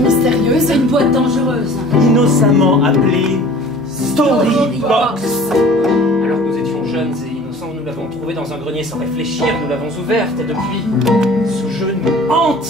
mystérieuse. C'est une boîte dangereuse. Innocemment appelée Storybox. Alors que nous étions jeunes et innocents, nous l'avons trouvée dans un grenier sans réfléchir, nous l'avons ouverte et depuis, ce jeu nous hante.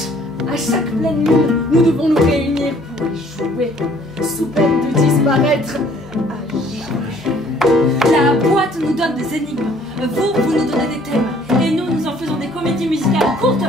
À chaque pleine lune, nous devons nous réunir pour y jouer, sous peine de disparaître à jamais. La boîte nous donne des énigmes. Vous nous donnez des thèmes. Et nous en faisons des comédies musicales courtes,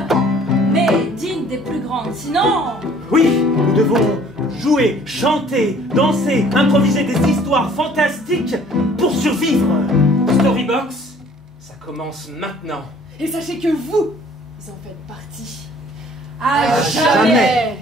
mais dignes des plus grandes. Sinon... Oui, nous devons jouer, chanter, danser, improviser des histoires fantastiques pour survivre. Storybox, ça commence maintenant. Et sachez que vous en faites partie. À jamais.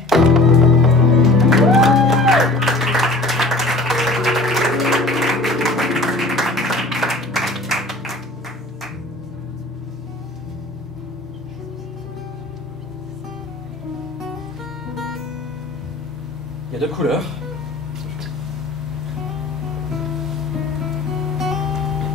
Il y a deux couleurs.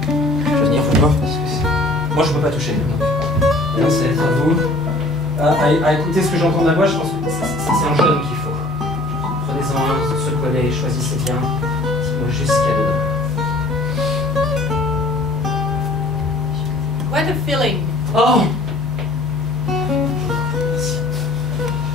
Je vais venir vous voir parce que moi je peux pas toucher. Là c'est à vous. À écouter ce que j'entends de la voix, je pense que c'est un jeune qu'il faut. Prenez-en un, secouez-les, choisissez bien. Dites-moi juste ce qu'il y a dedans. What a feeling. Oh!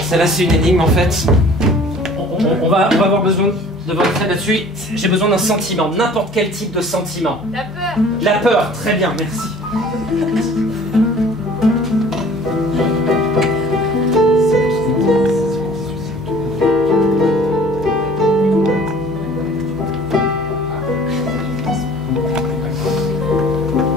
Celle-là c'est une énigme en fait. On va avoir besoin de votre aide là-dessus. J'ai besoin d'un sentiment, n'importe quel type de sentiment. La peur. La peur, très bien, merci.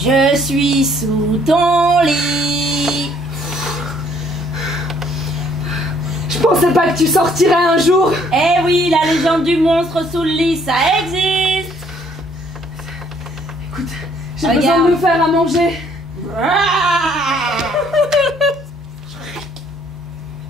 Je suis sous ton lit. Je pensais pas que tu sortirais un jour. Eh oui, la légende du monstre sous le lit, ça existe. Écoute, j'ai Regarde. besoin de me faire à manger.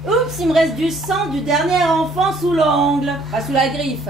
Oups, il me reste du sang du dernier enfant sous l'ongle. Pas sous la griffe.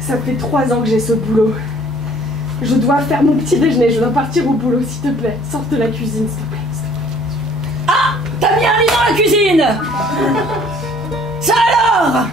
Ça fait 3 ans que j'ai ce boulot. Je dois faire mon petit déjeuner, je dois partir au boulot, s'il te plaît. Sors de la cuisine, s'il te plaît. Ah, t'as mis un lit dans la cuisine. Ça alors?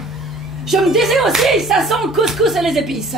Je me disais aussi, ça sent le couscous et les épices.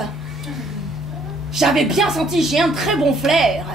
J'avais bien senti, j'ai un très bon flair.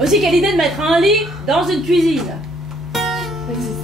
Aussi, quelle idée de mettre un lit dans une cuisine.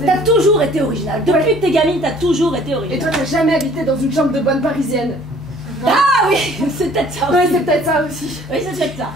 T'as toujours été original. Depuis que t'es gamine, t'as toujours été Et original. toi, t'as jamais habité dans une chambre de bonne parisienne. Ah oui, c'est peut-être ça aussi. Ouais, c'est peut-être ça aussi. Oui, c'est peut-être ça.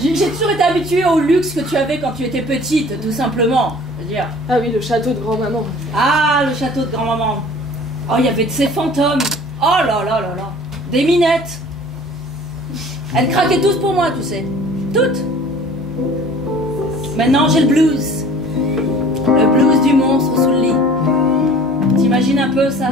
J'ai toujours été habituée au luxe que tu avais quand tu étais petite, tout simplement. Je veux dire. Ah oui, le château de grand-maman. Ah, le château de grand-maman. Oh, il y avait de ces fantômes. Oh là là là là. Des minettes. Elles craquaient tous pour moi, tu sais. Toutes. Maintenant, j'ai le blues. Le blues du monstre sous le lit. T'imagines un peu ça?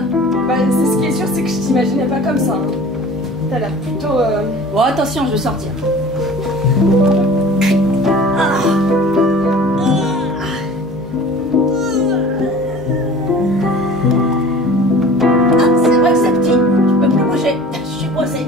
Bah, ce qui est sûr, c'est que je t'imaginais pas comme ça. Hein. T'as l'air plutôt... Bon, attention, je vais sortir. Ah. Ah, c'est vrai que c'est petit. Je peux plus bouger. Je suis coincée.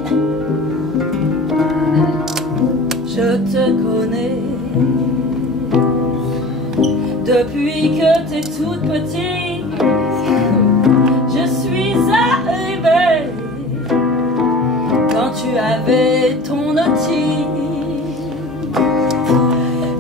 Je te connais depuis que t'es toute petite. Je suis arrivée quand tu avais ton outil.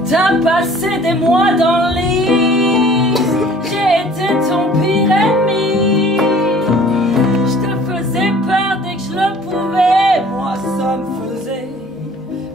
T'as passé des mois dans le lit. J'ai été ton pire ennemi. Je te faisais peur dès que je le pouvais. Moi, ça me faisait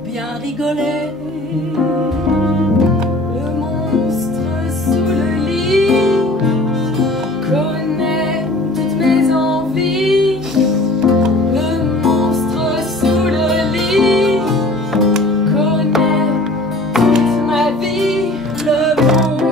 bien rigoler. Le monstre sous le lit connaît toutes mes envies. Le monstre sous le lit connaît toute ma vie. Le monde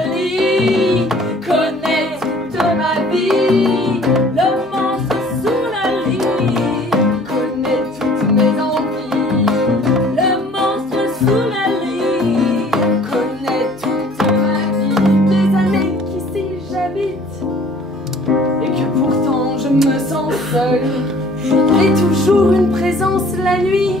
la nuit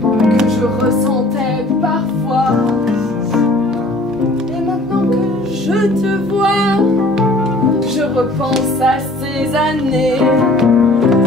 que je ressentais parfois. Et maintenant que je te vois, je repense à ces années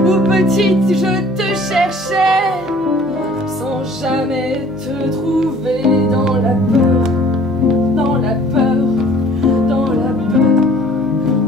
où petite je te cherchais sans jamais te trouver dans la peur, dans la peur, dans la peur,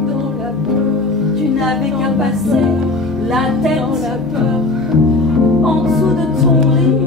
dans la peur. Tu n'avais qu'à passer la tête dans la peur, en dessous de ton lit.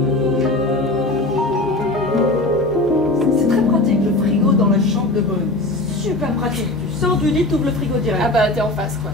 C'est très pratique le frigo dans la chambre de bonne. Super pratique. Tu sors du lit, tu ouvres le frigo direct. ah bah t'es en face quoi.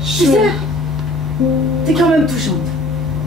Tu sais, t'es quand même touchante.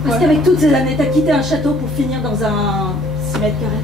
Parce Ouais. qu'avec toutes ces années, t'as quitté un château pour finir dans un 6 mètres carrés.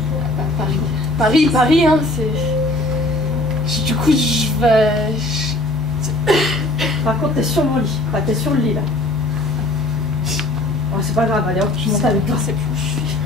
Paris, hein, c'est... Du coup, je vais... Par contre, t'es sur mon lit. Enfin, t'es sur le lit là. Oh, c'est pas grave, allez hop, je monte avec toi. Je sais plus où je suis.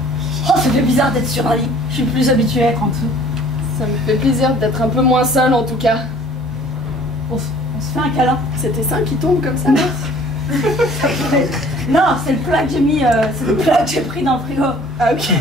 Oh, ça fait bizarre d'être sur un lit. Je suis plus habituée à être en dessous. Ça me fait plaisir d'être un peu moins seule en tout cas. On se fait un câlin. C'est tes seins qui tombent comme ça là? Non, c'est le plat que j'ai mis, c'est le plat que j'ai pris dans le frigo. Ah ok.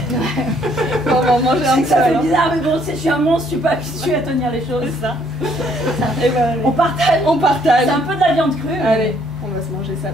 Bon, on va manger un peu Ça fait alors. bizarre, mais bon, je suis un monstre, je suis pas habituée à tenir les choses, ça. Eh ben, allez. On partage. On partage. C'est un peu de la viande crue. Allez, on va se manger ça.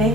Hey,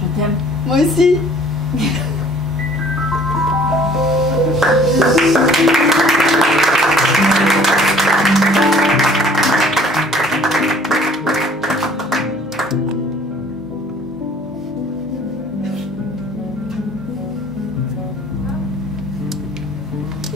je t'aime. Moi aussi.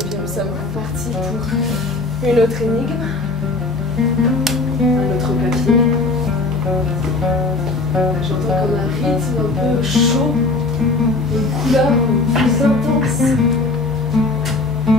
Eh bien, nous sommes repartis pour une autre énigme, un autre papier. J'entends comme un rythme un peu chaud, une couleur plus intense. Une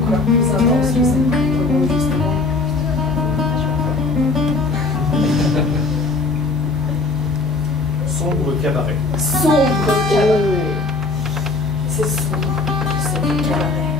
couleur plus intense que celle qu'on voit juste avant. Sombre cabaret. Sombre cabaret. C'est sombre, c'est cabaret.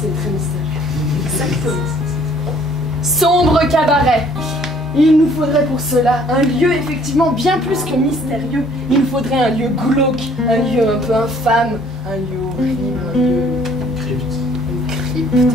C'est très mystérieux. Exactement. Sombre cabaret. Il nous faudrait pour cela un lieu effectivement bien plus que mystérieux. Il nous faudrait un lieu glauque, un lieu un peu infâme, un lieu horrible, un lieu... Crypte. Une crypte.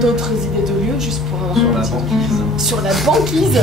D'autres idées de lieux juste pour un... Sur la banquise. Sur la banquise.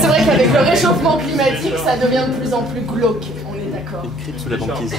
C'est vrai qu'avec le réchauffement climatique, ça devient de plus en plus glauque. On est d'accord. Une crypte sous la banquise.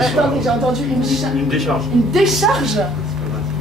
Attendez, j'ai entendu une charge. Une décharge. Une décharge.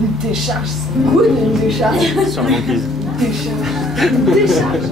Une décharge, c'est good, une décharge. Sur la banquise. Décharge. Une décharge.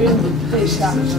Une décharge.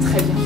Très bien.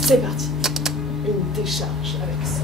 C'est parti. Une décharge avec ça.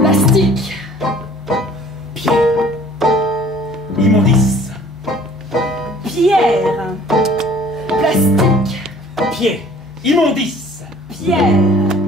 Plastique. Pierre. Immondice. Pierre. Plastique. Pied. Immondice. Pierre.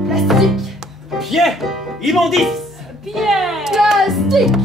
Plastique. Pied. Immondice. Pierre. Plastique.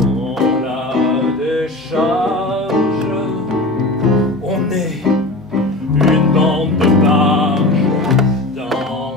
On la décharge. On est une bande de barges. Dans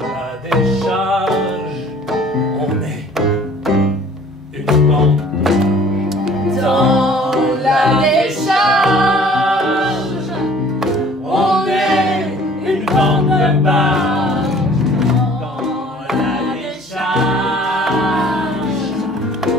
la décharge. On est une bande de Dans la décharge. On est une bande de barges. Dans la décharge.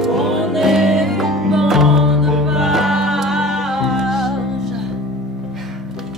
On est une bande de barges.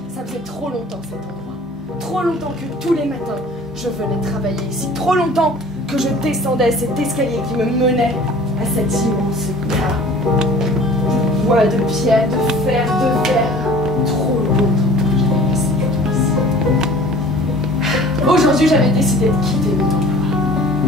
Ça faisait trop longtemps cet endroit. Trop longtemps que tous les matins, je venais travailler ici. Trop longtemps que je descendais cet escalier qui me menait à cet immense tas de bois, de pierre, de fer, de verre. Trop longtemps que j'avais passé du temps ici. Aujourd'hui, j'avais décidé de quitter mon emploi.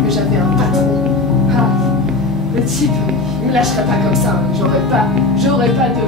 Mais j'avais un patron. Ah, Le type, il me lâcherait pas comme ça. J'aurais pas de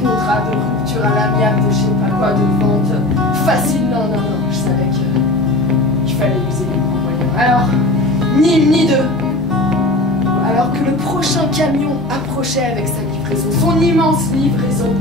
contrat de rupture à l'amiable, de je sais pas quoi, de vente facile. Non, non, non. Je savais qu'il fallait user les bons moyens. Alors, ni une ni deux. Alors que le prochain camion approchait avec sa livraison, son immense livraison,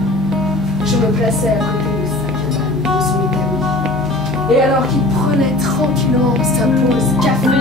je me plaçais à côté de sa cabane, de son établi. Et alors qu'il prenait tranquillement sa pause café,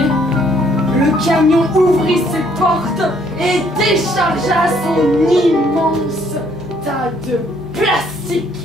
le camion ouvrit ses portes et déchargea son immense tas de plastique.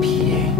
Pierre.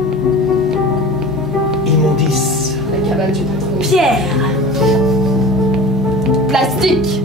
Immondice. La cabane du patron. Pierre. Plastique.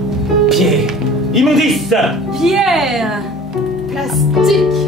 Pierre. Immondice. Pierre. Plastique.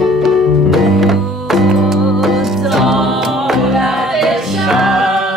Dans la décharge,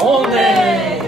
On est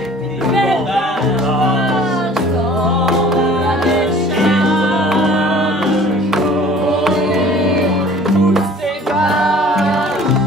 même pas dans la décharge, On est tous des vaches.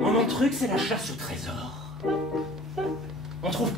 Mon truc, c'est la chasse au trésor. On trouve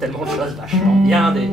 tellement de choses vachement bien, des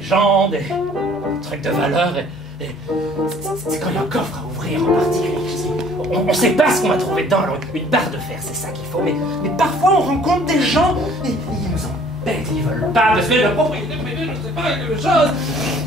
gens, des trucs de valeur, et c'est quand il y a un coffre à ouvrir en particulier. On sait pas ce qu'on va trouver dedans, alors une barre de fer, c'est ça qu'il faut, mais parfois on rencontre des gens, et ils nous embêtent, ils veulent pas, parce que le propriétaire privé, je sais pas, quelque chose.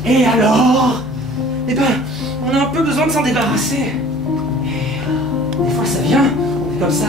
Et alors, eh ben, on a un peu besoin de s'en débarrasser. Et des fois ça vient, on est comme ça,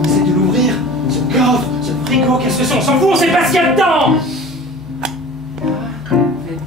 on essaie de l'ouvrir, ce coffre, ce frigo, qu'est-ce que c'est, on s'en fout, on sait pas ce qu'il y a dedans.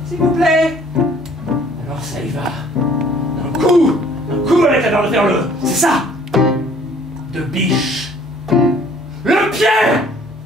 S'il vous plaît. Alors ça y va. Un coup avec la barre de fer, c'est ça. De biche. Le pied.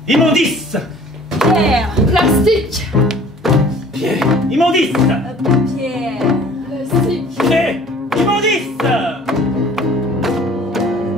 Immondice. Pierre. Plastique. Pied. Immondice. Pierre. Plastique. Pied. Immondice.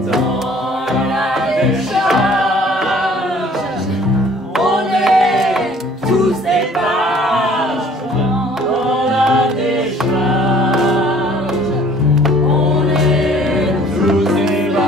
Dans la décharge, on est tous des vaches. Dans la décharge, on est tous des vaches.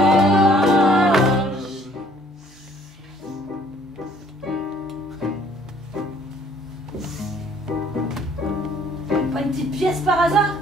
Pas une petite pièce par hasard?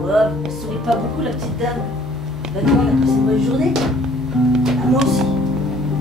Ouais, elle sourit pas beaucoup la petite dame. Maintenant, on a passé une bonne journée. Ah, moi aussi.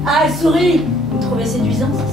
Ah, elle sourit. Vous me trouvez séduisant, c'est ça?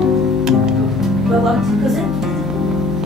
On peut avoir une petite causette?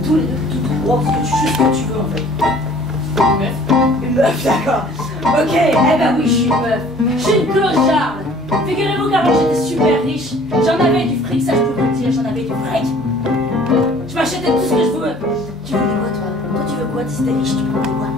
Tous les deux, tous trois, parce que tu sais ce que tu veux en fait. Une meuf? Une meuf, d'accord. Ok, eh ben oui, je suis une meuf. Je suis une clocharde. Figurez-vous qu'avant j'étais super riche. J'en avais du fric, ça je peux vous le dire, j'en avais du fric. Je m'achetais tout ce que je veux. Tu veux quoi toi? Toi tu veux quoi? Si t'es riche, tu veux quoi?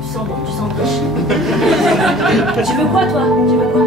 Tu sens bon, tu sens riche. Tu veux quoi toi? Tu veux quoi?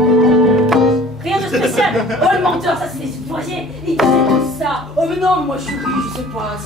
Rien de spécial. Oh le menteur, ça c'est les voisiers. Il disait tout ça. Oh mais non, moi je suis riche, je sais pas.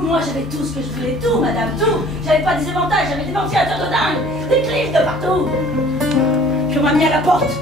Moi j'avais tout ce que je voulais, tout madame, tout. J'avais pas des éventails, j'avais des ventilateurs de dingue, des clips de partout. Puis on m'a mis à la porte.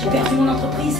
J'ai perdu mon entreprise.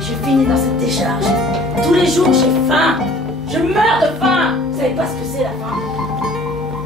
J'ai fini dans cette décharge. Tous les jours j'ai faim. Je meurs de faim. Vous savez pas ce que c'est la faim?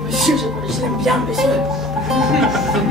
Monsieur, je l'aime bien, monsieur.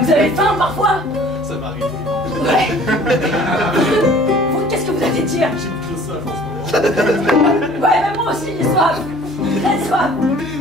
Vous avez faim parfois? Ça m'arrive. Ouais. Vous, qu'est-ce que vous allez dire? J'ai plus soif en ce moment. Ouais, même moi aussi, j'ai soif. Très soif.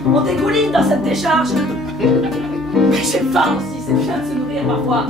On dégouline dans cette décharge. Mais j'ai faim aussi, c'est bien de se nourrir parfois.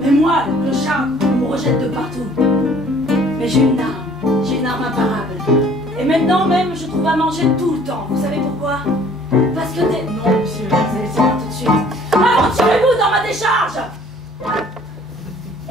Mais moi, le clochard, on me rejette de partout. Mais j'ai une arme imparable. Et maintenant même, je trouve à manger tout le temps. Vous savez pourquoi? Parce que des... Non, monsieur, vous allez voir tout de suite. Aventurez-vous dans ma décharge!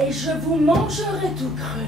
Et je vous mangerai tout cru.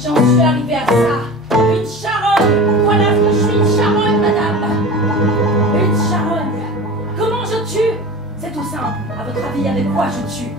J'en suis arrivée à ça. Une charogne. Voilà ce que je suis, une charogne, madame. Une charogne. Comment je tue? C'est tout simple. À votre avis, avec quoi je tue?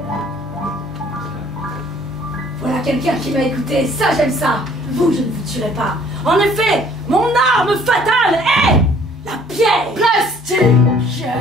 Voilà quelqu'un qui m'a écouté. Ça, j'aime ça. Vous, je ne vous tuerai pas. En effet, mon arme fatale est la pierre. Plastique.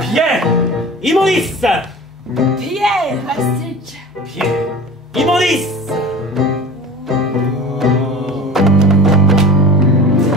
Pierre. Immondice. Pierre. Plastique. Pierre. Immondice.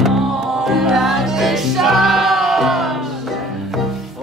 Dans la décharge,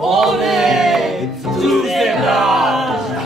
on est tous des vaches.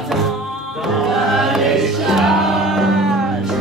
Dans la décharge,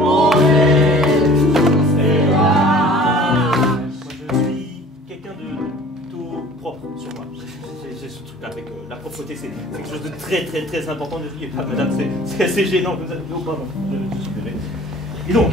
on est tous des vaches. que la propreté c'est quelque chose de très important. Ne riez pas, madame, c'est assez gênant. Oh, pardon, je suis désolé. Et donc,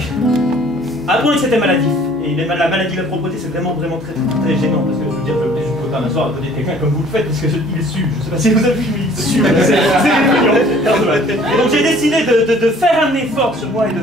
avouons que c'était maladif. Et la maladie de la propreté, c'est vraiment très gênant. Parce que je veux dire, je ne peux pas m'asseoir à côté de quelqu'un comme vous le faites, parce qu'il sue. Je ne sais pas si vous avez vu, mais il sue. C'est effrayant. Et donc j'ai décidé de faire un effort sur moi et de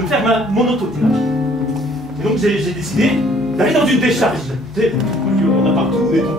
me faire mon autothérapie. Et donc j'ai décidé d'aller dans une décharge. On a partout, et donc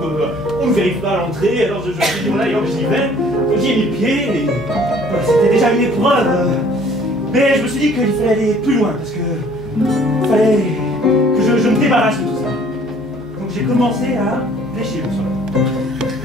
on ne vérifie pas à l'entrée, alors je dis voilà, et hop, j'y vais. Donc j'y ai mis le pied, et voilà, c'était déjà une épreuve. Mais je me suis dit qu'il fallait aller plus loin, parce que il fallait que je me débarrasse de tout ça. Donc j'ai commencé à lécher le sol.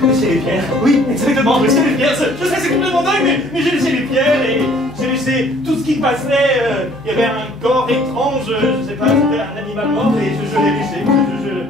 Lécher les pierres. Oui, exactement, lécher les pierres. Je sais, c'est complètement dingue, mais j'ai léché les pierres et j'ai laissé tout ce qui passait. Il y avait un corps étrange, je sais pas, c'était un animal mort et je l'ai léché.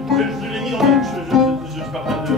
Je l'ai mis dans la bouche. Je parle pas de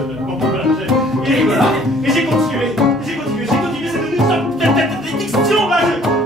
et voilà. Et j'ai continué, c'est devenu une sorte d'addiction là.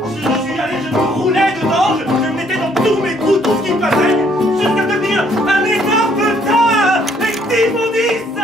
Je suis allé, je me roulais dedans, je me mettais dans tous mes trous, tout ce qui passait, jusqu'à devenir un énorme tas d'immondices.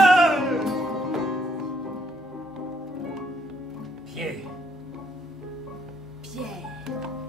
Pierre,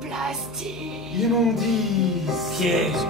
plastique. Immondices. Pierre.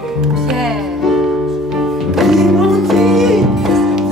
Immondices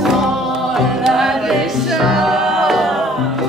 dans la décharge.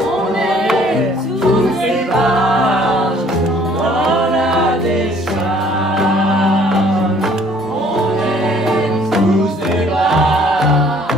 On est tous des barges dans la décharge. On est tous des barges.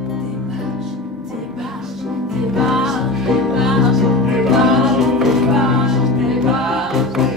Des barges, des barges, des barges, des barges, des barges, des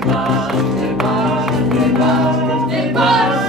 barges, des barges, des barges, des barges, des barges.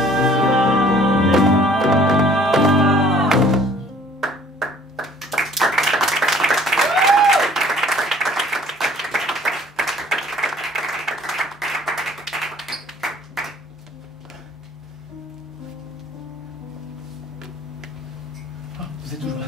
Vous êtes toujours là.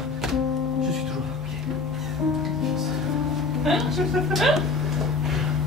Je suis toujours là. Ok.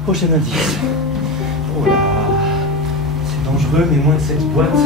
Prochain indice. Oh là. C'est dangereux, mais moins de cette boîte.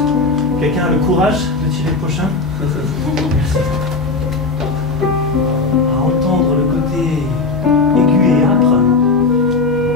Quelqu'un a le courage de tirer le prochain? Merci. À entendre le côté aigu et âpre,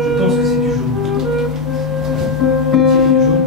je pense que c'est du jaune. Tirez du jaune.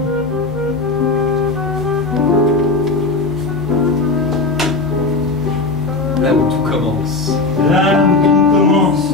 Là où tout commence. Là où tout commence.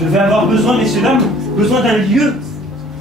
Je vais avoir besoin, messieurs, dames, besoin d'un lieu.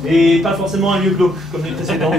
Et pas forcément un lieu glauque, comme les précédents.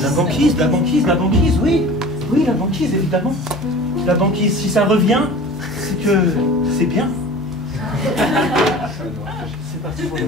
La banquise, oui. Oui, la banquise, évidemment. La banquise, si ça revient, c'est que c'est bien. C'est parti pour le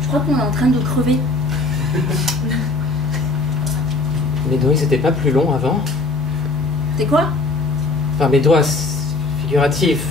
Je crois qu'on est en train de crever. Mes doigts, ils étaient pas plus longs avant? T'es quoi? Enfin, mes doigts, figuratifs,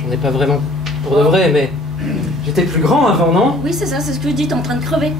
j'en ai pas vraiment pour de vrai, mais j'étais plus grand avant, non? Oui, c'est ça, c'est ce que je dis, t'es en train de crever.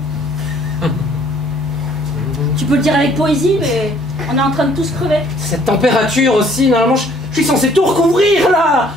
Tu peux le dire avec poésie, mais on est en train de tous crever. Cette température aussi, normalement, je suis censé tout recouvrir, là!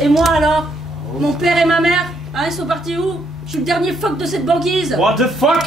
Et moi alors? Mon père et ma mère, hein, ils sont partis où? Je suis le dernier phoque de cette banquise. What the fuck?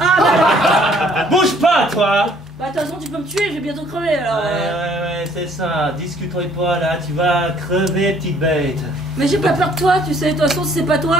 Ah bah Bouge pas, toi! bah de toute façon tu peux me tuer, je vais bientôt crever alors. Ouais, c'est ça. Discute-toi pas là, tu vas crever, petite bête. Mais j'ai pas peur de toi, tu sais, de toute façon si c'est pas toi,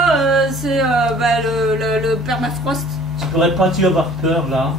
c'est bah, le permafrost. Tu pourrais pas tu avoir peur là?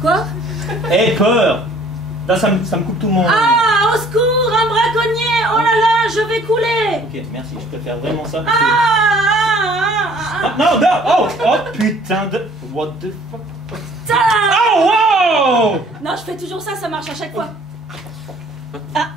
Quoi? Eh, peur! Là, ça me coupe tout mon... Ah, au secours, un braconnier! Oh là là, je vais couler! Ok, merci, je préfère vraiment ça. Ah, Non, non! Oh putain de... What the fuck? Tada! Oh, wow! Non, je fais toujours ça, ça marche à chaque fois. Ah.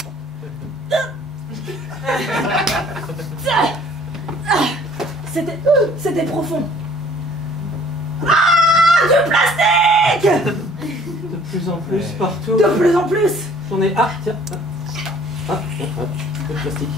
C'était profond. Ah, du plastique! De plus en plus partout. De plus en plus. J'en ai. Ah, tiens. Ah, un peu de plastique.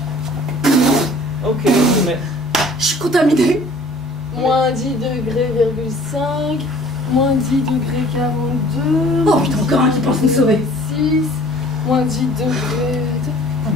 Ok, mais. Je suis contaminée. Moins 10 degrés, 5, moins 10 degrés 42. Oh putain, encore un qui pense nous sauver. 6, moins 10 degrés.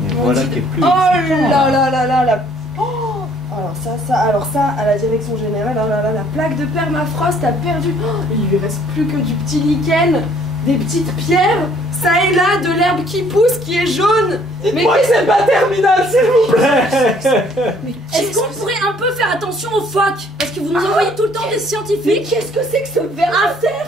Mais voilà qui est plus. Oh là là là là là. Oh, alors ça, à la direction générale, oh là là, la plaque de permafrost a perdu. Oh, il lui reste plus que du petit lichen, des petites pierres, ça et là, de l'herbe qui pousse, qui est jaune. Mais Moi, c'est pas terminal, s'il vous plaît. Mais Est-ce qu'on pourrait un peu faire attention aux phoques? Parce que vous nous envoyez tout le temps des Mais scientifiques. qu'est-ce que c'est que ce ver de terre?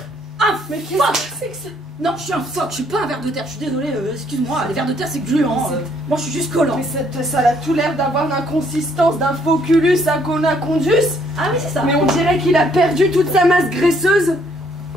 Mais Qu'est-ce que c'est que ça? Non, je suis un phoque, je suis pas un ver de terre, je suis désolée, excuse-moi, les vers de terre c'est gluant. Moi je suis juste collant. Mais ça a tout l'air d'avoir la consistance d'un Foculus aconacondus. Ah oui, c'est ça. Mais on dirait qu'il a perdu toute sa masse graisseuse.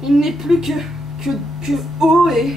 Il n'est plus que eau et...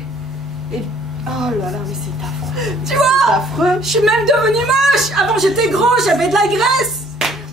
Oh là là, mais c'est affreux. Tu vois, C'est affreux. je suis même devenue moche. Avant j'étais gros, j'avais de la graisse.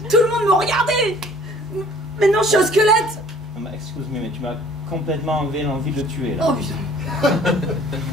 Tout le monde me regardait. Maintenant je suis un squelette. Excuse-moi, mais tu m'as complètement enlevé l'envie de le tuer là. Oh putain.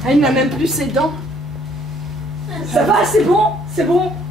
Ah, il n'a même plus ses dents. Ça va, c'est bon.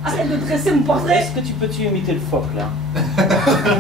Arrête de dresser mon portrait. Est-ce que tu peux imiter le phoque là?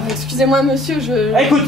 Excusez-moi, monsieur, Ah, écoute,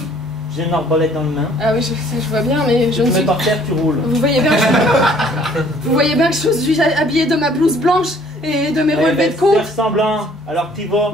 j'ai une arbalète dans le main. Ah oui, je vois bien, mais je Tu ne te mets suis... par terre, tu roules. Vous voyez bien que vous voyez bien que je suis habillée de ma blouse blanche et de mes relevés de compte. Faire semblant, alors t'y vas.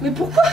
Mais pourquoi?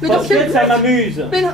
Mais Parce quel que ça but? m'amuse. Mais non,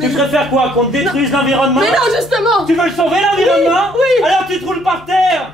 Tu préfères quoi? Qu'on te détruise l'environnement? mais non, justement. Tu veux le sauver l'environnement? Oui. Alors tu te roules par terre.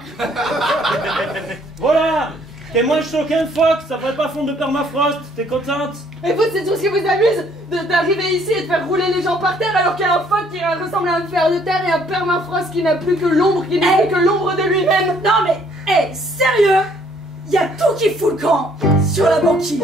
Voilà. T'es moins chaud qu'un phoque, ça ferait pas fondre de permafrost. T'es contente? Et vous, c'est tout ce qui vous amuse d'arriver ici et de faire rouler les gens par terre alors qu'il y a un phoque qui ressemble à un fer de terre et un permafrost qui n'a plus que l'ombre, qui n'est plus que l'ombre de lui-même. Non mais, sérieux, y a tout qui fout le camp sur la banquise.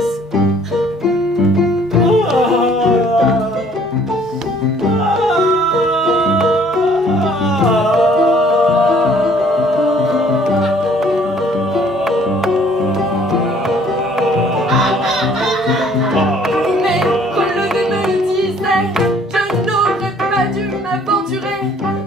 Mais Colombe me disait, je n'aurais pas dû m'aventurer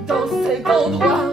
dans cet endroit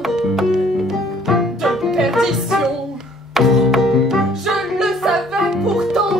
de perdition. Je le savais pourtant,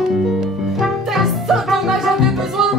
tel Saint-Thomas j'avais besoin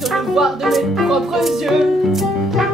de le voir de mes propres yeux.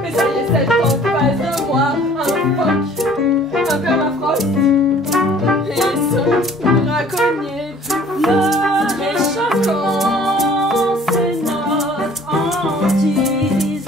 Mais ça y est, c'est en face de moi, un phoque, un permafrost, et ce braconnier. Le réchauffement, c'est notre hantise.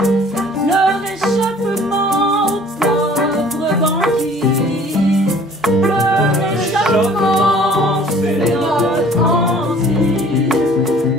Le réchauffement aux pauvres banquises. Le réchauffement, c'est notre hantise.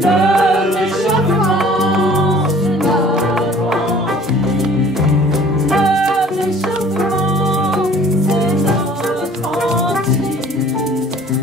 Le réchauffement, c'est notre hantise. Le réchauffement, c'est notre hantise.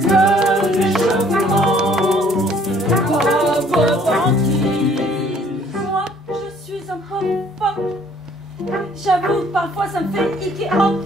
Le réchauffement, pauvre banquise. Moi, je suis un pauvre phoque. J'avoue que parfois ça me fait hic et hoc.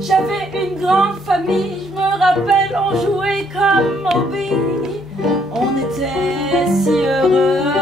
J'avais une grande famille, je me rappelle, on jouait comme Moby. On était si heureux,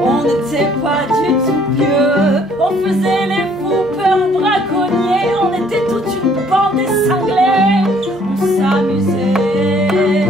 on n'était pas du tout pieux. On faisait les fous, peur braconniers, on était toute une bande de cinglés. On s'amusait,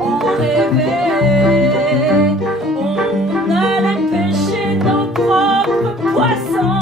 on rêvait, on allait pêcher nos propres poissons.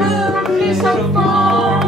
Le réchauffement,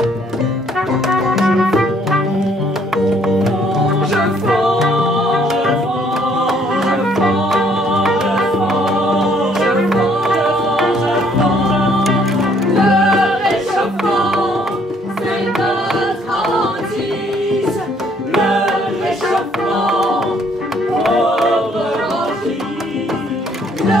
Le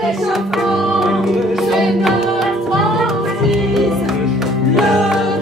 réchauffement, c'est notre hantise. Le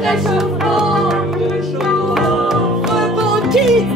réchauffement, rebondisse.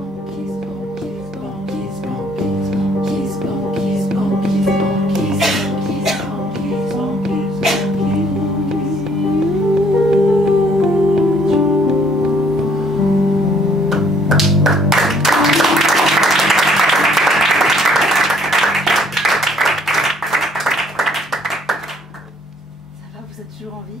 Vous êtes toujours en vie?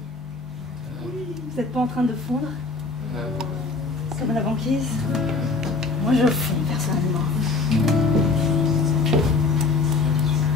Vous n'êtes pas en train de fondre? Comme la banquise? Moi je fonds personnellement.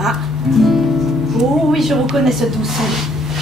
Ah! Oh oui, je reconnais ce doux son.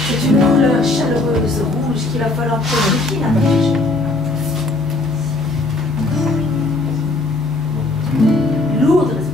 C'est une couleur chaleureuse rouge qu'il va falloir purifier la neige. Lourde responsabilité.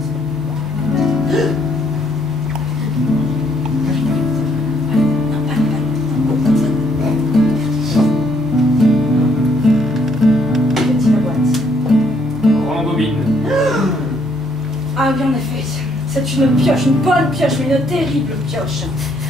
Ah oui, en effet, c'est une pioche, une bonne pioche, mais une terrible pioche.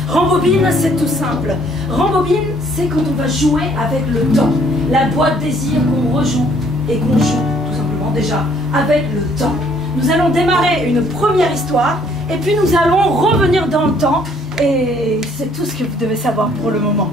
Rembobine, c'est tout simple. Rembobine, c'est quand on va jouer avec le temps. La boîte désir qu'on rejoue et qu'on joue, tout simplement déjà, avec le temps. Nous allons démarrer une première histoire, et puis nous allons revenir dans le temps, et c'est tout ce que vous devez savoir pour le moment.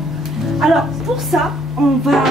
Alors, pour ça, on va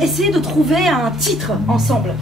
essayer de trouver un titre ensemble.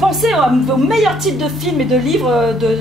Pensez aux meilleurs titres de films et de livres, de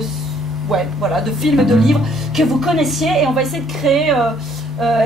films et de livres que vous connaissiez, et on va essayer de créer,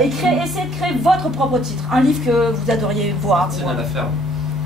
essayer de créer votre propre titre, un livre que vous adoriez voir. Martine à la ferme.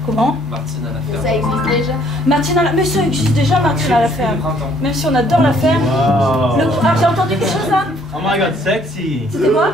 Comment? Martine à la ferme. Ça existe déjà. Martine à la... Mais ça existe déjà, Martine à la ferme. Même si on adore la ferme. Wow. Ah, j'ai entendu quelque chose là? Oh my god, sexy. C'était quoi?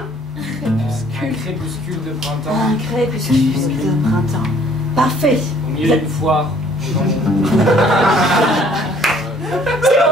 Un crépuscule de printemps. Un crépuscule de printemps. Parfait. Au milieu d'une foire. Si vous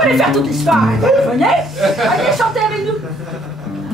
voulez faire toute l'histoire, venez, allez chanter avec nous.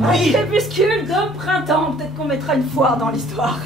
Un crépuscule de printemps. Peut-être qu'on mettra une foire dans l'histoire.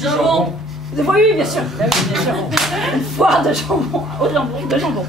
Jambon. Oui, bien sûr. Bien sûr. Une foire de jambon. Au jambon, de jambon.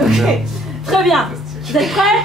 Ok. Très bien. Vous êtes prêts?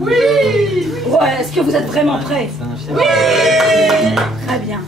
Oui. Ouais, est-ce que vous êtes vraiment prêts? Oui. Très bien.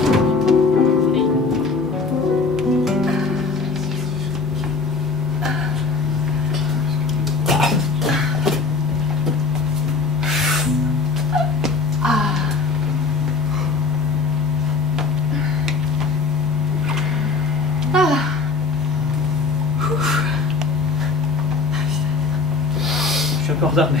Je suis un peu en retard, mais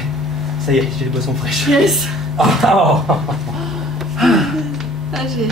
ça y est, j'ai les boissons fraîches. Yes. Oh. Ah, j'ai...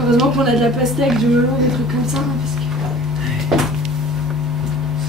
Heureusement qu'on a de la pastèque, du melon, des trucs comme ça, hein, parce que...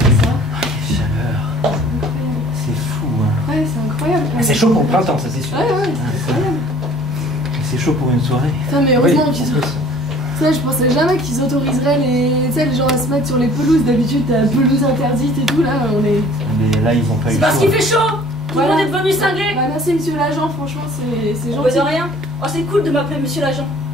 C'est ça. Quelle chaleur. C'est fou, hein. Ouais, c'est incroyable. Ah, c'est chaud pour le printemps, ça c'est sûr. Ouais, c'est incroyable. C'est chaud pour une soirée. Putain, mais heureusement qu'ils ont... Ça, je pensais jamais qu'ils autoriseraient les gens à se mettre sur les pelouses. D'habitude, t'as pelouse interdite et tout, là, on est... Mais là, ils ont pas eu C'est le parce choix. qu'il fait chaud. Tout le monde est devenu cinglé. Bah, merci, monsieur l'agent, franchement, c'est Vous gentil. de rien. Oh, c'est cool de m'appeler monsieur l'agent.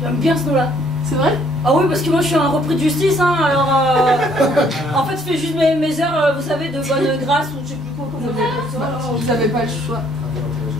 J'aime bien ce nom-là. C'est vrai? Ah oui, parce que moi je suis un repris de justice, hein, alors en fait je fais juste mes heures, vous savez, de bonne grâce ou je sais plus quoi, comment on appelle ça. Vous avez pas le choix.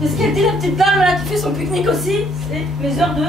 Qu'est-ce qu'elle dit la petite dame là qui fait son pique-nique aussi? C'est mes heures de...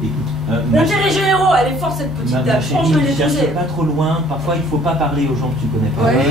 Écoute, L'intérêt généraux, elle est forte cette petite dame, franchement je l'ai cherche touchée. pas trop loin. Parfois, il faut pas parler aux gens que tu connais pas. Ouais.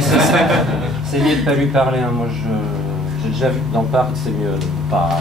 Essayez de pas lui parler, hein. Moi j'ai déjà vu que dans le parc c'est mieux de pas.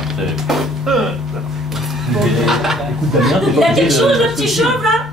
Écoute, Damien, t'es Il y pas a obligé quelque de- chose le petit chauve là?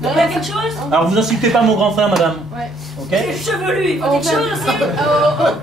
Il y a quelque chose? Alors, vous insultez pas mon grand frère, madame. Ouais. Ok? C'est chevelu, il faut Oh, quelque chose aussi?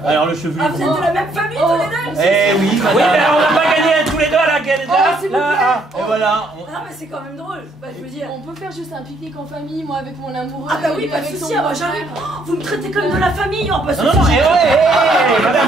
Alors, le chevelu. Ah vous êtes de la même famille tous les deux? Eh oui, madame. Oui, mais on n'a pas gagné un tous les deux à la gueule, Oh, s'il vous plaît. Et voilà. Ah, mais c'est quand même drôle. Bah, je veux dire. On peut faire juste un pique-nique en famille, moi avec mon amoureux. Ah, bah oui, lui pas de avec soucis, son ah, bah, beau-frère. j'arrive. Oh, vous me traitez comme de la famille. Oh, bah, Non, non,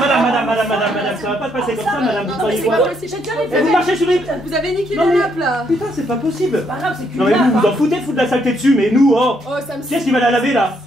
Madame, ça va pas se passer comme ça, madame, vous Non, mais croyez c'est quoi? pas possible. J'ai déjà les Et vous marchez sur les... Vous avez niqué Non, la mais- nappe là. Putain, c'est pas possible. C'est pas grave, c'est qu'une Non mais nappe, vous vous en hein. foutez de foutre de la saleté dessus, mais nous, oh, Oh, ça me qui est-ce qui va la laver là?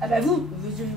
Ah, bah, vous.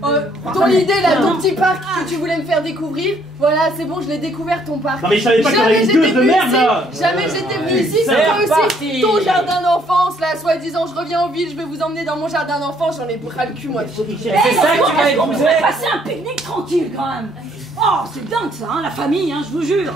Oh, ton idée là, ton petit parc que tu voulais me faire découvrir, voilà, c'est bon, je l'ai découvert ton parc. Non mais je savais pas qu'il y aurait une j'étais gueuse de venue merde ici, là. jamais j'étais venue ici, c'est c'est toi reparti. aussi. Ton jardin d'enfance là, soi-disant, je reviens en ville, je vais vous emmener dans mon jardin d'enfance, j'en ai ras le cul moi. C'est ça que tu m'as On épousé. pourrait passer un pique-nique tranquille quand même. Oh, c'est dingue ça, hein, la famille, hein, je vous jure.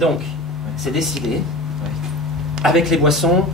Donc, c'est décidé. Avec les boissons,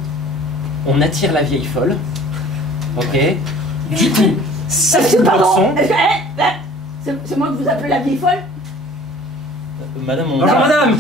on attire la vieille folle. Ok. Du coup, ça fout le Pardon, bourson. c'est moi que vous appelez la vieille folle? Madame, on Bonjour madame.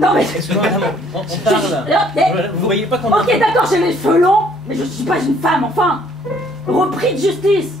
Non mais... Excusez-moi, madame, on parle. Vous voyez pas qu'on a... Ok, d'accord, j'ai les cheveux longs, mais je suis pas une femme, enfin. Repris de justice.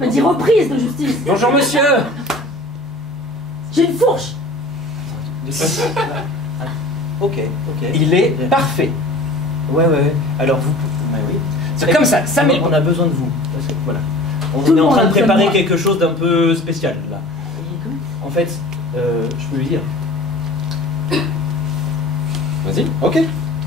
Je peux dire reprise de justice. Bonjour monsieur. J'ai une fourche. Ok. Il est parfait. Ouais. Alors vous... Ouais, oui. C'est comme ça, ça met. On a besoin de vous. Parce que, voilà. Tout On le est en monde train a de besoin de préparer moi. quelque chose d'un peu spécial, là. En fait, je peux lui dire. Vas-y. Ok.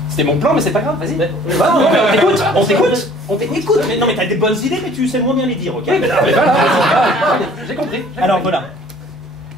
C'était mon plan, mais c'est pas grave. Vas-y. Voilà, Non, mais on t'écoute. On t'écoute. On t'écoute. Écoute, mais non mais t'as des bonnes idées, mais tu sais moins bien les dire, ok? Oui, mais là, mais voilà. J'ai compris. Alors voilà.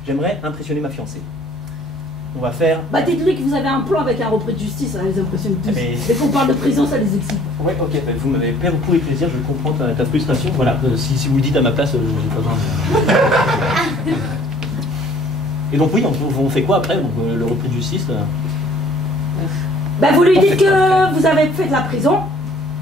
J'aimerais impressionner ma fiancée. On va faire... Bah dites-lui que vous avez un plan avec un repris de justice, ça les impressionne tous. Mais- Dès qu'on parle de prison, ça les excite. Ouais, ok, bah, vous m'avez fait beaucoup de plaisir, je comprends ta frustration. Voilà, si vous le dites à ma place, j'ai pas besoin de... Et donc oui, on fait quoi après? Donc, le repris de justice Bah vous lui On dites fait que vous avez fait de la prison,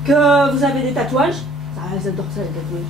que vous avez des tatouages. Ça, ils adorent ça, les tatouages.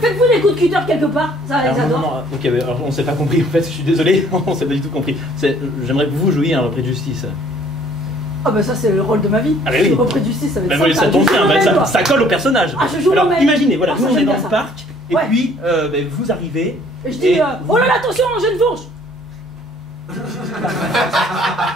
Faites-vous des coups de cutter quelque part, ça Alors, les adore. non, ok, mais alors, on s'est pas compris, en fait, je suis désolé, on s'est pas du tout compris. J'aimerais que vous jouiez un repris de justice. Ah bah ça c'est le rôle de ma vie. Ah, mais oui. Le repris de justice, ça va être Bah, oui, ça tombe bien, bah, ça colle au personnage. Ah, je joue Alors moi-même. imaginez, voilà, Ah, nous ça, on est j'aime dans bien le ça. parc, et Ouais. puis vous arrivez, Et je dis, et oh là là, attention, j'ai une fourche.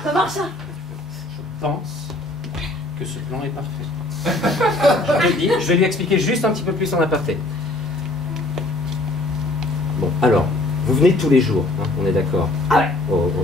Ça marche ça? Je pense que ce plan est parfait. Je te dis, je vais lui expliquer juste un petit peu plus en aparté. Bon, alors, vous venez tous les jours, hein, on est d'accord? Ah ouais.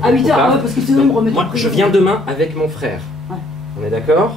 À 8 au heures, parc. ouais, parce que sinon ils me remettent en Moi, prison. je viens demain avec mon frère. Ouais. On est d'accord?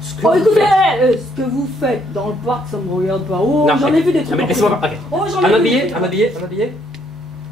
Ce que Oh vous écoutez, faites- ce que vous faites dans le parc, ça me regarde pas. Oh, Non, j'en mais- ai vu des non, trucs. mais en laissez-moi prison. voir. Ok. Oh, j'en Un ai vu. habillé, des trucs. un habillé, un habillé.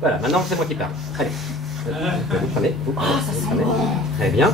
Voilà, maintenant c'est moi qui parle. Allez. Vous prenez, vous prenez, ça vous sent prenez. bon. Très bien.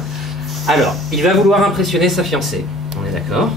Alors, il va vouloir impressionner sa fiancée. On est d'accord?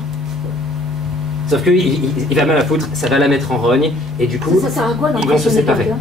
Sauf que il va mal à foutre, ça va la mettre en rogne, et du coup, Ça sert à quoi ils vont se d'impressionner séparer. quelqu'un?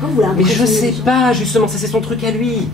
Pourquoi vous Mais je l'impressionnez? sais pas, justement, ça c'est son truc à lui.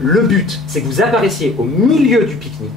Le but, c'est que vous apparaissiez au milieu du pique-nique,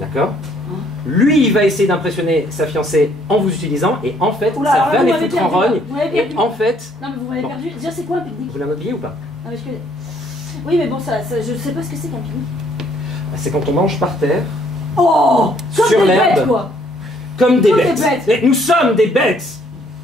d'accord? Lui, il va essayer d'impressionner sa fiancée en vous utilisant, et en fait, Oula, ça alors là, va vous les m'avez foutre en perdu, rogne. vous m'avez Et perdu. en fait, Non mais vous m'avez Bon. perdu. Déjà c'est quoi un pique-nique? vous l'avez habillé ou pas? Non mais je connais. Oui mais bon ça je sais pas ce que c'est qu'un pique-nique. C'est quand on mange par terre, Oh, comme Sur des l'herbe. bêtes quoi. comme des Comme des bêtes. bêtes. Mais nous sommes des bêtes.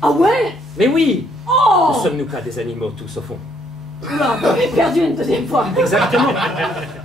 Ah ouais? Mais oui, ne Oh. sommes-nous pas des animaux tous au fond? Oula, vous m'avez perdu une deuxième fois. Exactement.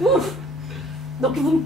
Ouf. Donc vous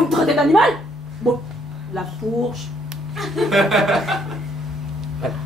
me traitez d'animal? Bon, la fourche.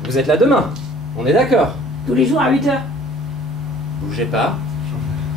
Vous êtes là demain, on est d'accord? Tous les jours à 8 heures. Bougez pas,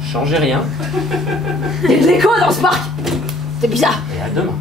changez rien, Il y a de l'écho dans ce parc. C'est bizarre. et à demain.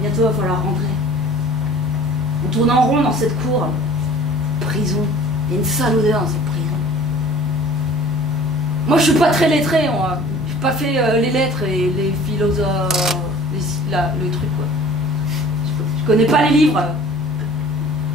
Bientôt va falloir rentrer. On tourne en rond dans cette cour. Prison. Il y a une sale odeur dans cette prison. Moi je suis pas très lettré, moi. J'ai pas fait les lettres et les philosophes, le truc quoi. Je connais pas les livres.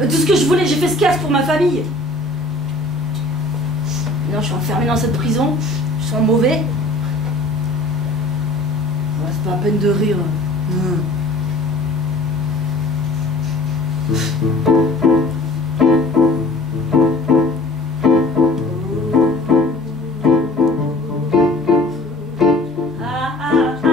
Tout ce que je voulais, j'ai fait ce casse pour ma famille. Non, je suis enfermé dans cette prison. Je sens mauvais. Ouais, c'est pas à peine de rire.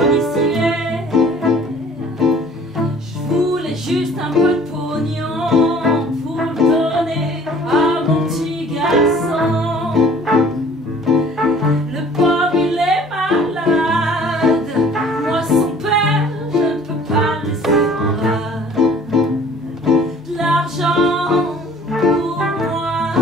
policier. Je voulais juste un peu de pognon pour le donner à mon petit garçon. Le pauvre il est malade, moi son père je ne peux pas le laisser en rade. De l'argent pour moi,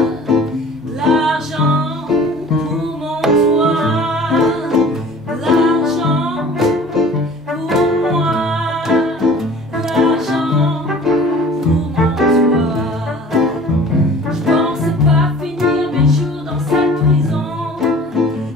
de l'argent pour mon toit, de l'argent pour moi, de l'argent pour mon toit. Je pensais pas finir mes jours dans cette prison,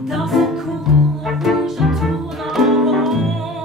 dans cette cour où je tourne en rond.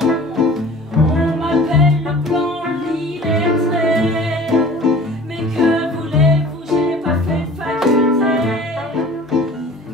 On m'appelle le blanc, l'illettré, mais que voulez-vous, j'ai pas fait de faculté.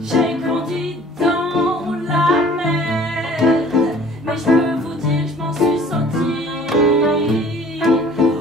J'ai grandi dans la merde, mais je peux vous dire que je m'en suis sortie.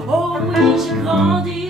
Oh oui, j'ai grandi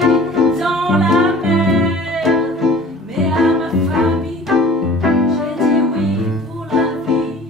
dans la merde, mais à ma famille, j'ai dit oui pour la vie.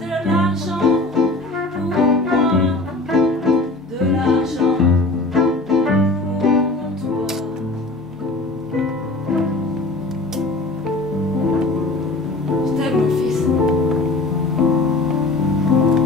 De l'argent pour moi, de l'argent pour mon toit. Je t'aime mon fils.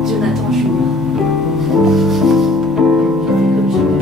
Jonathan Julien. Je fais comme je veux.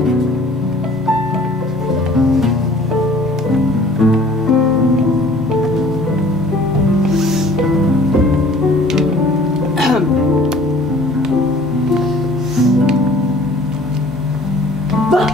Bah.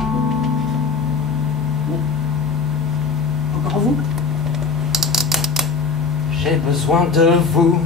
Encore vous? J'ai besoin de vous.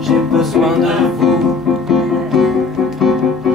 J'ai besoin de vous.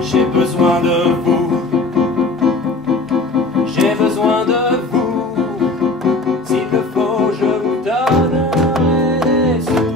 J'ai besoin de vous. J'ai besoin de vous. S'il le faut, je vous donnerai des sous.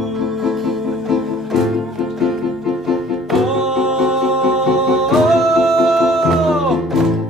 Oh, oh, oh.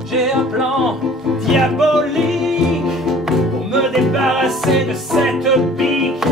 J'ai un plan diabolique pour me débarrasser de cette pique.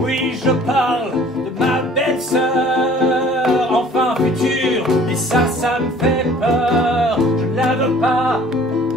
Oui, je parle de ma belle-sœur, enfin future, et ça me fait peur. Je la veux pas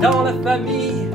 dans la famille.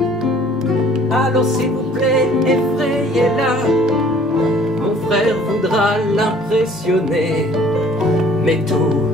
Alors s'il vous plaît, effrayez-la. Mon frère voudra l'impressionner, mais tout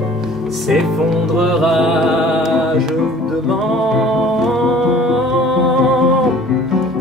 s'effondrera. Je vous demande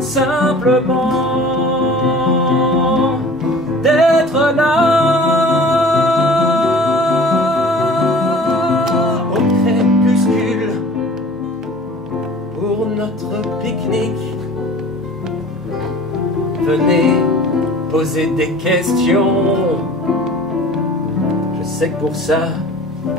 simplement d'être là au crépuscule pour notre pique-nique. Venez poser des questions. Je sais que pour ça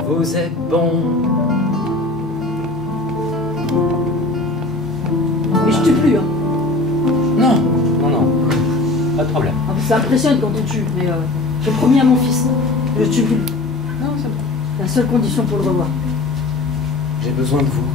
vous êtes bon. Mais je tue plus, hein. Non, non, non, pas de problème. Ah, ça impressionne quand on tue, mais j'ai promis à mon fils. Je tue plus. Non, c'est bon. La seule condition pour le revoir. J'ai besoin de vous.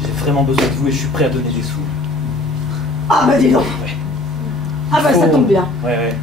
J'ai vraiment besoin de vous et je suis prêt à donner des sous. Ah bah dis donc. Ouais. Ah bah ça tombe bien. Ouais, ouais.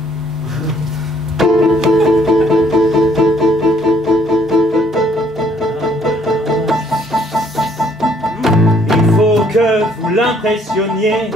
Il faut que vous l'impressionniez.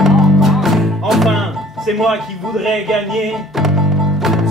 Enfin, c'est moi qui voudrais gagner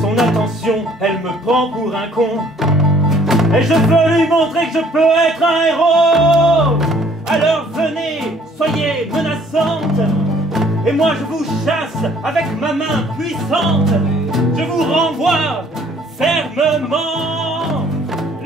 son attention. Elle me prend pour un con. Et je veux lui montrer que je peux être un héros. Alors venez, soyez menaçante. Et moi je vous chasse avec ma main puissante. Je vous renvoie fermement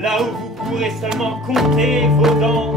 là où vous pourrez seulement compter vos dents.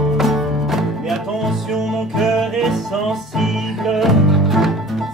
Mais attention, mon cœur est sensible.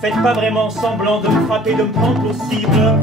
Faites pas vraiment semblant de me frapper, de me prendre pour cible.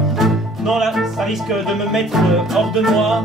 Non là, ça risque de me mettre hors de moi.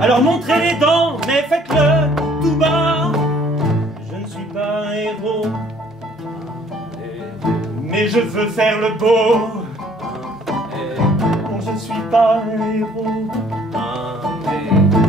Alors montrez les dents, mais faites-le tout bas. Je ne suis pas un héros, mais je veux faire le beau. Non, je ne suis pas un héros,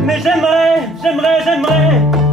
mais j'aimerais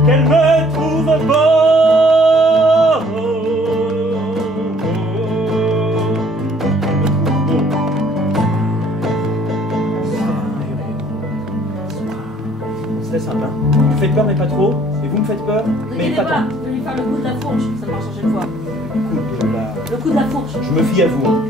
qu'elle me trouve beau. très simple. Hein. Vous me faites peur, mais pas trop. Et vous me faites peur, Ne mais inquiétez pas pas, tant. je vais lui faire le coup de la fourche, ça marche à chaque fois. Écoute, Le coup de la fourche. je me fie à vous. Hein.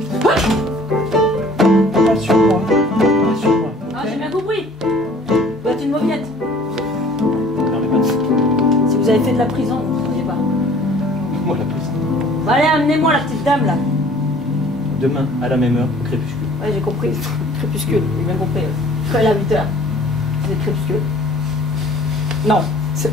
Pas sur moi. Pas sur moi. Ah, j'ai bien compris. Vous êtes une mauviette. Non, mais pas de... Si vous avez fait de la prison, vous ne sauriez pas. Moi la prison. Bah, allez, amenez-moi la petite dame là. Demain, à la même heure, au crépuscule. Ouais, j'ai compris. Crépuscule, j'ai bien compris. Je serai là à 8h. C'est crépuscule. Non, c'est...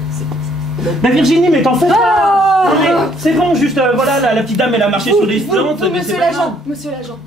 Mais Virginie, mais t'en fais pas. Ah Non, mais c'est bon, juste, voilà, la petite dame, elle a marché sur des plantes, mais c'est Monsieur pas grave. l'agent, monsieur l'agent.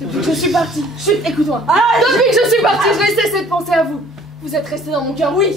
Depuis que je suis partie, chut, écoute-moi. Ah, Depuis que je suis partie, je n'ai cessé de penser à vous. Vous êtes resté dans mon cœur, oui.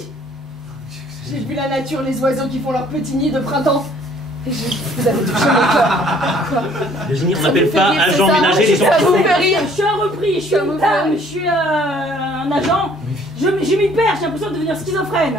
J'ai vu la nature, les oiseaux qui font leur petit nid de printemps. Et vous avez touché mon cœur. Quoi? Virginie, on Ça n'appelle vous fait pas rire, c'est agent ça? ménager les gens Ça qui vous font. fait rire? je suis un repris, je suis Ça vous une fait dame, rire? je suis un agent. Je m'y perds, j'ai l'impression de devenir schizophrène.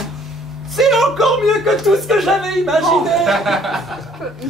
C'est encore mieux que tout ce que j'avais imaginé.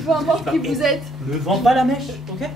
Peu importe qui vous êtes. Ne vends pas la mèche, ok?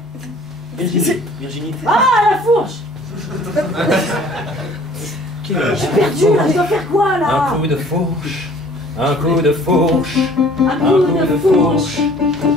Virginie. Ah, la fourche. J'ai perdu là, je dois faire quoi là? Un coup de fourche, un coup de fourche, Un coup de fourche.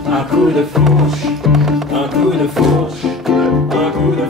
un coup de fourche, un coup de fourche, un coup de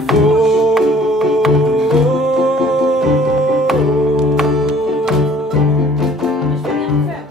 Je vais rien faire.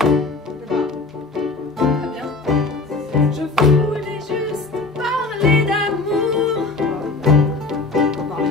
Très bien. Je voulais juste parler d'amour.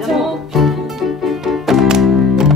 Tant pis.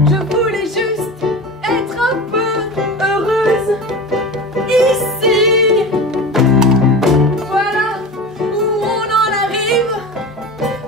Je voulais juste être un peu heureuse ici. Voilà où on en arrive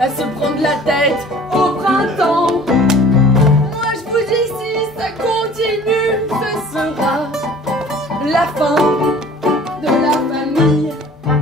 à se prendre la tête au printemps. Moi je vous dis si ça continue, ce sera la fin de la famille.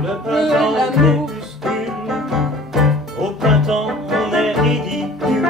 Le printemps au crépuscule. Au printemps, on est ridicule.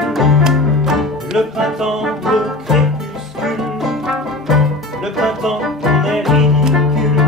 Le printemps au crépuscule. Le printemps, on est ridicule.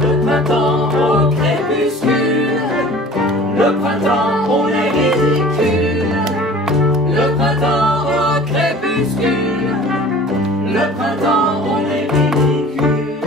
Le printemps au crépuscule. Le printemps, on est ridicule. Le printemps au crépuscule. Le printemps, on est ridicule.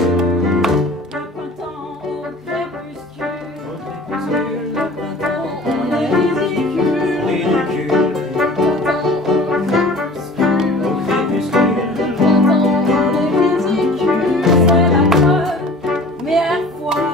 Le printemps au crépuscule. Au crépuscule. Le printemps, on est ridicule. Ridicule. Le printemps, Au crépuscule. le printemps, on est ridicule. C'est la première fois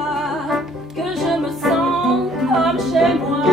que je me sens comme chez moi.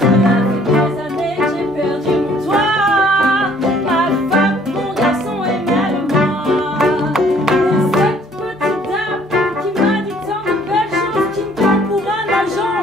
Cela fait des années que j'ai perdu mon toit. Ma femme, mon garçon et même moi. Et cette petite dame qui m'a dit tant de belles choses, qui me prend pour un agent,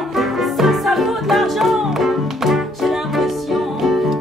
ça vaut de l'argent. J'ai l'impression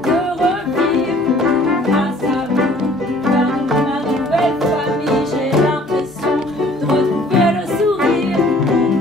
de revivre grâce à vous. Dans ma nouvelle famille, j'ai l'impression de retrouver le sourire.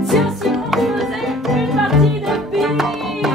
Tiens, si on faisait une partie de billes.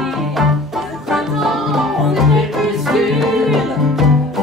Le printemps, on est crépuscule.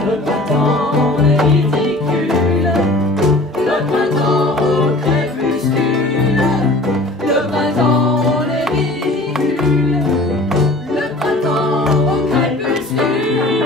Le printemps, on est ridicule. Le printemps au crépuscule. Le printemps, on est ridicule. Le printemps au crépuscule.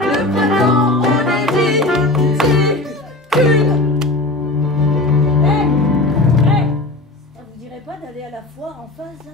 Le printemps, on est ridicule. Ça vous dirait pas d'aller à la foire en face là?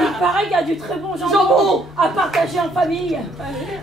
Il paraît qu'il y a du très bon jambon Jambon à partager en famille.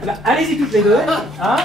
Bah, allez-y toutes les deux, hein?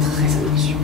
Très attention.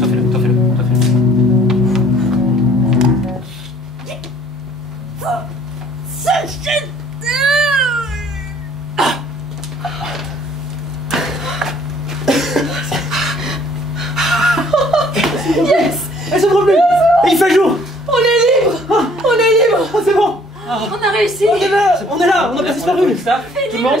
disparu. Ça, tout le monde,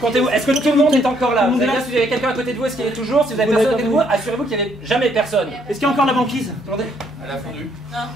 comptez-vous. Est-ce que tout le monde est encore là? Vous allez dire si vous avez quelqu'un à côté de vous, est-ce qu'il est toujours? Si vous avez personne à côté de vous, assurez-vous qu'il n'y avait jamais personne. Est-ce qu'il y a encore la banquise? Attendez. Elle a fondu.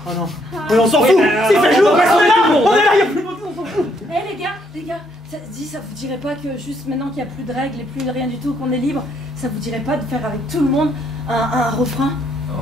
Oh non. Mais on s'en fout. S'il fait jour, on est là. On est là, il n'y a plus de moto, on s'en fout. Eh les gars, ça vous dirait pas que juste maintenant qu'il n'y a plus de règles et plus de rien du tout, qu'on est libre, ça vous dirait pas de faire avec tout le monde un refrain? Oh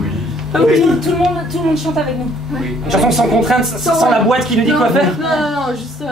oui. Tout le monde chante avec nous. Oui. Une chanson sans contrainte, sans la boîte qui nous dit quoi faire? Non, juste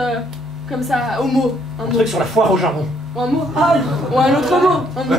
comme ça, au mot. Un truc sur la foire au jambon. Ou un mot. Ou un autre mot. Un mot.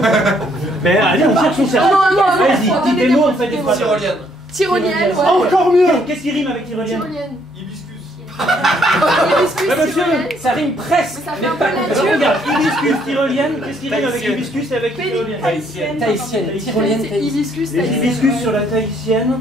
Mais allez, on cherche son cerveau. Non. Vas-y, dis des mots, on fait des phrases. Tyrolienne. Tyrolienne, ouais. Encore mieux. Qu'est-ce qui rime avec tyrolienne? Tyrolienne. Hibiscus. Hibiscus, Mais monsieur, tyrolienne. ça rime presque. Mais ça fait Mais un pas peu complètement. nature. Regarde, hibiscus, tyrolienne. Qu'est-ce qui rime avec hibiscus et avec tyrolienne? Tahitienne, tyrolienne, C'est tahitienne. hibiscus, Les hibiscus sur la tahitienne.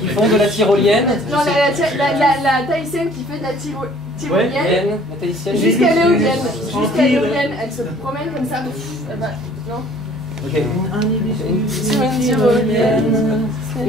Qui font de la tyrolienne. Non, la tahitienne qui fait de la tyrolienne. La tahitienne. Jusqu'à l'éolienne. Elle se promène comme ça. Non. Ok. Sur une tyrolienne.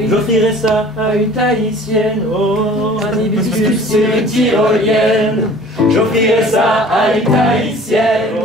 J'offrirai ça à une tahitienne. Oh, un hibiscus sur une tyrolienne. J'offrirai ça à une tahitienne.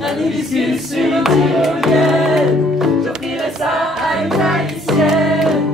Un hibiscus sur une tyrolienne. J'offrirai ça à une tahitienne.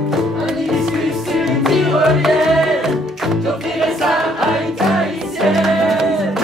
Un hibiscus sur une tyrolienne. J'offrirai ça à une tahitienne. Un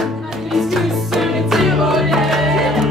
hibiscus sur une tyrolienne.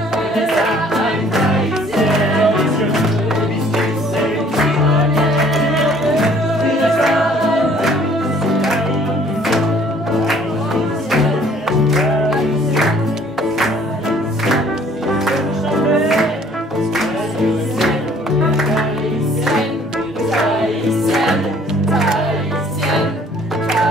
J'offrirai ça à une tahitienne. Un hibiscus sur une tyrolienne. J'offrirai ça à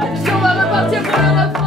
Attention, on va repartir pour le refrain.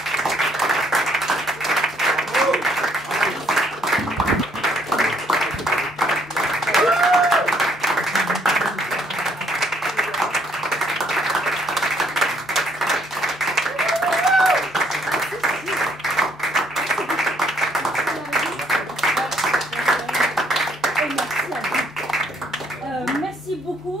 Merci beaucoup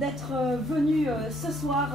d'être venu ce soir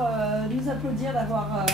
nous applaudir, d'avoir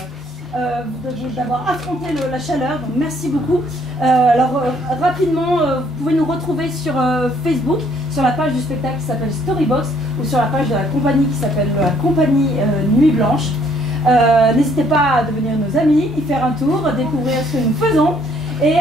affronté la chaleur. Donc merci beaucoup. Alors rapidement, vous pouvez nous retrouver sur Facebook, sur la page du spectacle qui s'appelle Storybox ou sur la page de la compagnie qui s'appelle la compagnie Nuit Blanche. N'hésitez pas à devenir nos amis, y faire un tour, découvrir ce que nous faisons. Et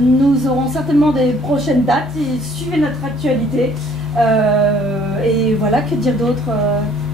nous aurons certainement des prochaines dates. Et suivez notre actualité. Et voilà, que dire d'autre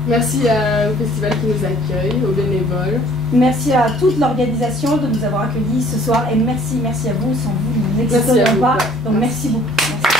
Merci au festival qui nous accueille, aux bénévoles. Merci à toute l'organisation de nous avoir accueillis ce soir. Et merci à vous. Sans vous, nous n'existerions pas. Donc merci beaucoup.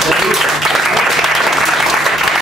Merci.